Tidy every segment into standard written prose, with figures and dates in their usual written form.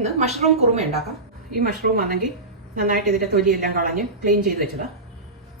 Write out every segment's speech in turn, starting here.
ഇന്ന് മഷ്റൂം കുറുമ ഉണ്ടാക്കാം. ഈ മഷ്റൂം ആണെങ്കിൽ നന്നായിട്ട് ഇതിന്റെ തൊലിയെല്ലാം കളഞ്ഞ് ക്ലീൻ ചെയ്ത് വെച്ചതാ.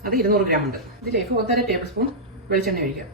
അത് 200 ഗ്രാം ഉണ്ട്. ഇതിലേക്ക് 1.5 ടേബിൾ സ്പൂൺ വെളിച്ചെണ്ണ ഒഴിക്കാം.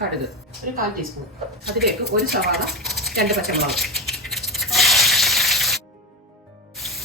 കടുക് ഒരു 1/4 ടീസ്പൂൺ. അതിലേക്ക് ഒരു സവാള, 2 പച്ചമുളക്,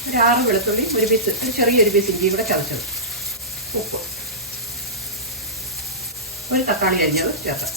ഒരു 6 വെളുത്തുള്ളി, ഒരു ചെറിയൊരു പീസ് ഇഞ്ചി കൂടെ ചതച്ചത്, ഉപ്പ്, ഒരു തക്കാളി അരിഞ്ഞത് ചേർക്കാം.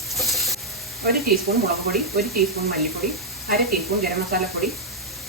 1 ടീസ്പൂൺ മുളക് പൊടി, 1 ടീസ്പൂൺ മല്ലിപ്പൊടി, 1/2 ടീസ്പൂൺ ഗരം മസാലപ്പൊടി,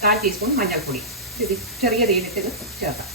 1/4 ടീസ്പൂൺ മഞ്ഞൾപ്പൊടി. ഇത് ചെറിയ തീയിലിട്ട് ചേർക്കാം.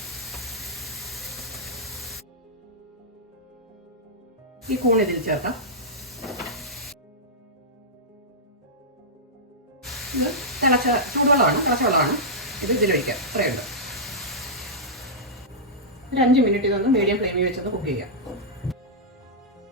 ഈ കൂൺ ഇതിൽ ചേർക്കാം. ഇത് തിളച്ച വെള്ളമാണ്. ഇത് ഇതിലൊഴിക്കാം. ഇത്രയുണ്ട്. ഒരു 5 മിനിറ്റ് ഇതൊന്ന് മീഡിയം ഫ്ലെയിമിൽ വെച്ചൊന്ന് കുക്ക് ചെയ്യാം.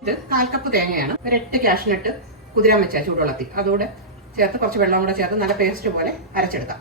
ഇത് 1/4 കപ്പ് തേങ്ങയാണ്. ഒരു 8 കാഷ്നട്ട് കുതിരാൻ വെച്ചാൽ ചൂടുവെള്ളത്തിൽ അതോടെ ചേർത്ത് കുറച്ച് വെള്ളം കൂടെ ചേർത്ത് നല്ല പേസ്റ്റ് പോലെ അരച്ചെടുക്കാം.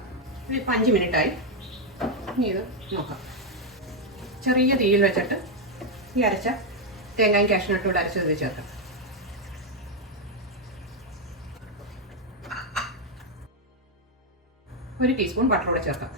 ഇതിപ്പോൾ 5 മിനിറ്റായി. ഇനി ഇത് നോക്കാം. ചെറിയ തീയിൽ വെച്ചിട്ട് ഈ അരച്ച തേങ്ങയും കാഷ്നട്ടും കൂടെ അരച്ചത് ചേർക്കാം. ഒരു ടീസ്പൂൺ ബട്ടർ കൂടെ ചേർക്കാം.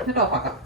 എന്നിട്ട് ഓഫാക്കാം.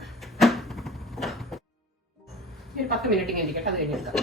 ഒരു 10 മിനിറ്റ് ഇങ്ങനെ ഇരിക്കട്ടെ. അത് കഴിഞ്ഞെടുക്കാം.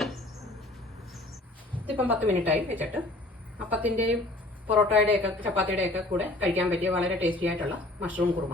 ഇതിപ്പം 10 മിനിറ്റായി വെച്ചിട്ട് അപ്പത്തിൻ്റെയും പൊറോട്ടയുടെയൊക്കെ ചപ്പാത്തിയുടെയൊക്കെ കൂടെ കഴിക്കാൻ പറ്റിയ വളരെ ടേസ്റ്റി ആയിട്ടുള്ള മഷ്റൂം കുറുമ.